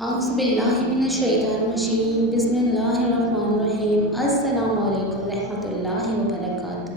اعوذ باللہ من الشیطان الرجیم بسم اللہ الرحمن الرحیم السلام علیکم رحمۃ اللہ وبرکاتہ۔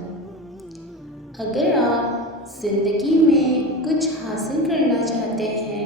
اگر آپ زندگی میں کچھ حاصل کرنا چاہتے ہیں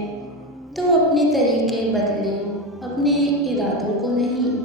تو اپنے طریقے بدلیں، اپنے ارادوں کو نہیں۔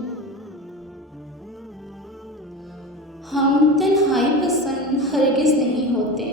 ہم تنہائی پسند ہرگز نہیں ہوتے،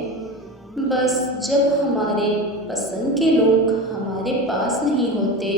بس جب ہمارے پسند کے لوگ ہمارے پاس نہیں ہوتے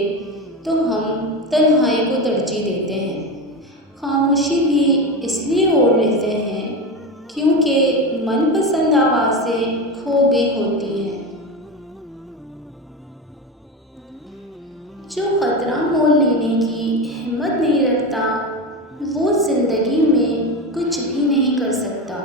تو ہم تنہائی کو ترجیح دیتے ہیں۔ خاموشی بھی اس لیے اوڑھ لیتے ہیں کیونکہ من پسند آوازیں کھو گئی ہوتی ہیں۔ جو خطرہ مول لینے کی ہمت نہیں رکھتا وہ زندگی میں کچھ بھی نہیں کر سکتا۔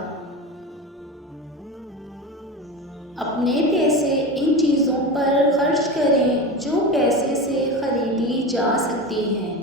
اپنے پیسے ان چیزوں پر خرچ کریں جو پیسے سے خریدی جا سکتی ہیں،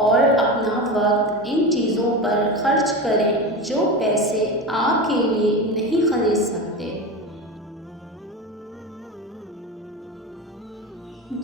اور اپنا وقت ان چیزوں پر خرچ کریں جو پیسے آپ کے لیے نہیں خرید سکتے۔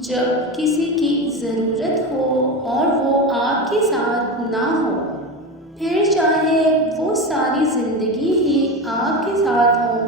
جب کسی کی ضرورت ہو اور وہ آپ کے ساتھ نہ ہو، پھر چاہے وہ ساری زندگی ہی آپ کے ساتھ ہو،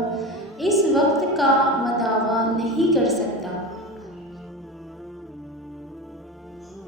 اس وقت کا مداوع نہیں کر سکتا۔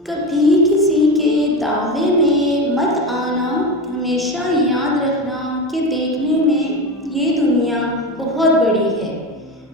کبھی کسی کے دعوے میں مت آنا، ہمیشہ یاد رکھنا کہ دیکھنے میں یہ دنیا بہت بڑی ہے۔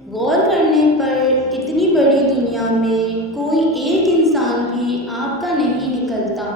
غور کرنے پر اتنی بڑی دنیا میں کوئی ایک انسان بھی آپ کا نہیں نکلتا۔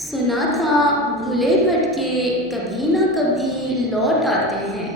سنا تھا بھولے بھٹکے کبھی نہ کبھی لوٹ آتے ہیں،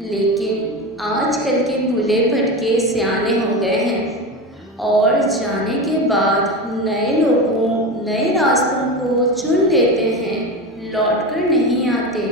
لیکن آج کل کے بھولے بھٹکے سیانے ہو گئے ہیں اور جانے کے بعد نئے لوگوں، نئے راستوں کو چن لیتے ہیں، لوٹ کر نہیں آتے۔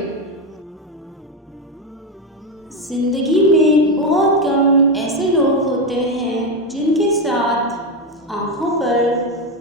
زندگی میں بہت کم ایسے لوگ ہوتے ہیں جن کے ساتھ آنکھوں پر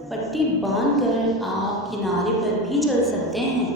پٹی باندھ کر آپ کنارے پر بھی چل سکتے ہیں۔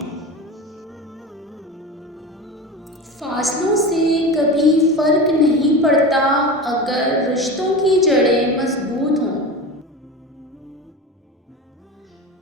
فاصلوں سے کبھی فرق نہیں پڑتا اگر رشتوں کی جڑیں مضبوط ہوں۔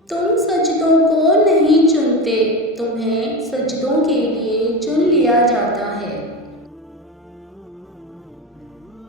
تم سجدوں کو نہیں چنتے، تمہیں سجدوں کے لیے چن لیا جاتا ہے۔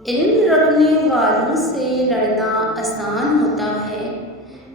علم رکھنے والوں سے لڑنا آسان ہوتا ہے،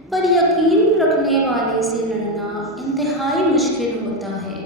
پر یقین رکھنے والے سے لڑنا انتہائی مشکل ہوتا ہے۔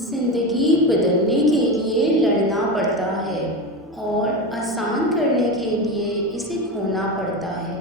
زندگی بدلنے کے لیے لڑنا پڑتا ہے اور آسان کرنے کے لیے اسے کھونا پڑتا ہے۔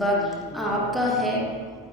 وقت آپ کا ہے،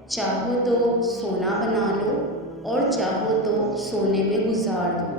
چاہو تو سونا بنا لو اور چاہو تو سونے میں گزار دو۔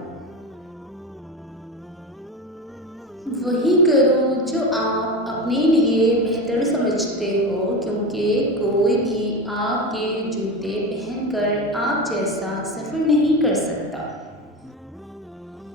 وہی کرو جو آپ اپنے لیے بہتر سمجھتے ہو، کیونکہ کوئی بھی آپ کے جوتے پہن کر آپ جیسا سفر نہیں کر سکتا۔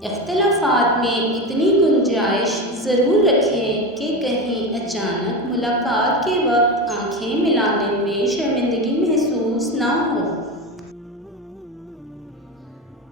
اختلافات میں اتنی گنجائش ضرور رکھیں کہ کہیں اچانک ملاقات کے وقت آنکھیں ملانے میں شرمندگی محسوس نہ ہو۔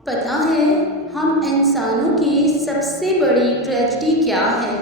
پتہ ہے ہم انسانوں کی سب سے بڑی ٹریجڈی کیا ہے؟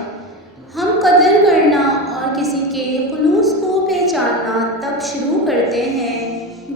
ہم قدر کرنا اور کسی کے خلوص کو پہچاننا تب شروع کرتے ہیں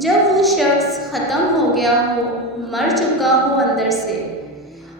جب وہ شخص ختم ہو گیا ہو، مر چکا ہو اندر سے۔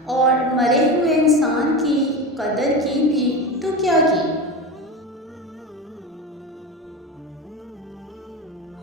اور مرے ہوئے انسان کی قدر کی بھی تو کیا کی؟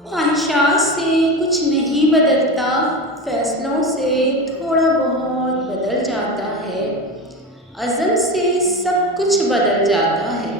خواہشات سے کچھ نہیں بدلتا، فیصلوں سے تھوڑا بہت بدل جاتا ہے، عزم سے سب کچھ بدل جاتا ہے۔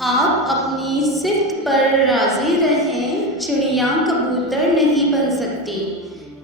آپ اپنی صفت پر راضی رہیں، چڑیا کبوتر نہیں بن سکتی،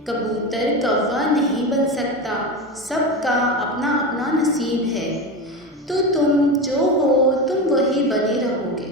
کبوتر کوا نہیں بن سکتا، سب کا اپنا اپنا نصیب ہے، تو تم جو ہو تم وہی بنے رہو گے۔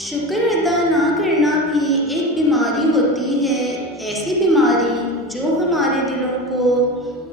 شکر ادا نہ کرنا بھی ایک بیماری ہوتی ہے، ایسی بیماری جو ہمارے دلوں کو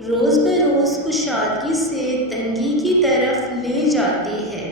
روز بروز کشادگی سے تنگی کی طرف لے جاتی ہے،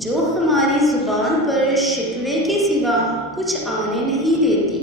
جو ہماری زبان پر شکوے کے سوا کچھ آنے نہیں دیتی۔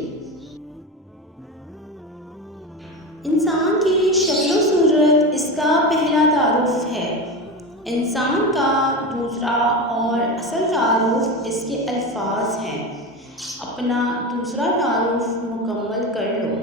انسان کی شکل و صورت اس کا پہلا تعارف ہے۔ انسان کا دوسرا اور اصل تعارف اس کے الفاظ ہیں۔ اپنا دوسرا تعارف مکمل کر لو۔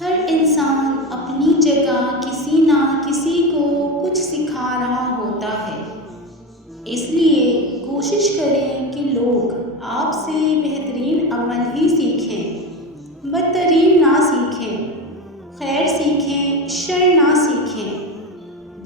ہر انسان اپنی جگہ کسی نہ کسی کو کچھ سکھا رہا ہوتا ہے، اس لیے کوشش کریں کہ لوگ آپ سے بہترین عمل ہی سیکھیں، بدترین نہ سیکھیں، خیر سیکھیں، شر نہ سیکھیں،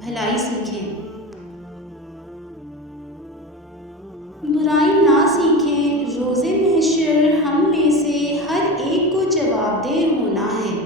بھلائی سیکھیں، برائی نہ سیکھیں۔ روز محشر ہم میں سے ہر ایک کو جواب دہ ہونا ہے۔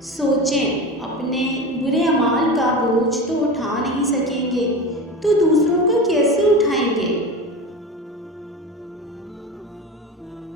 سوچیں، اپنے برے اعمال کا بوجھ تو اٹھا نہیں سکیں گے تو دوسروں کا کیسے اٹھائیں گے؟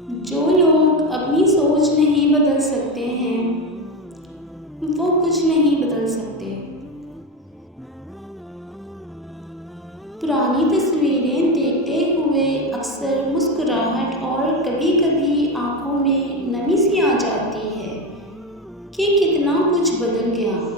جو لوگ اپنی سوچ نہیں بدل سکتے ہیں وہ کچھ نہیں بدل سکتے۔ پرانی تصویریں دیکھتے ہوئے اکثر مسکراہٹ اور کبھی کبھی آنکھوں میں نمی سی آ جاتی ہے کہ کتنا کچھ بدل گیا۔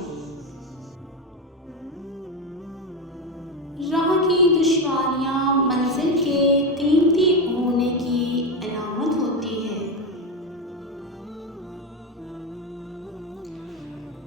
راہ کی دشواریاں منزل کے قیمتی ہونے کی علامت ہوتی ہے۔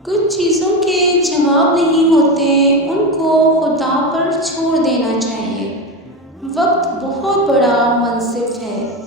کچھ چیزوں کے جواب نہیں ہوتے، ان کو خدا پر چھوڑ دینا چاہیے۔ وقت بہت بڑا منصف ہے۔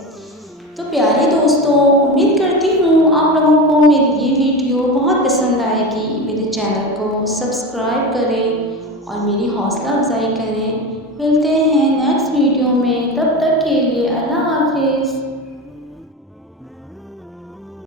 تو پیارے دوستوں، امید کرتی ہوں آپ لوگوں کو میری یہ ویڈیو بہت پسند آئے گی۔ میرے چینل کو سبسکرائب کریں اور میری حوصلہ افزائی کریں۔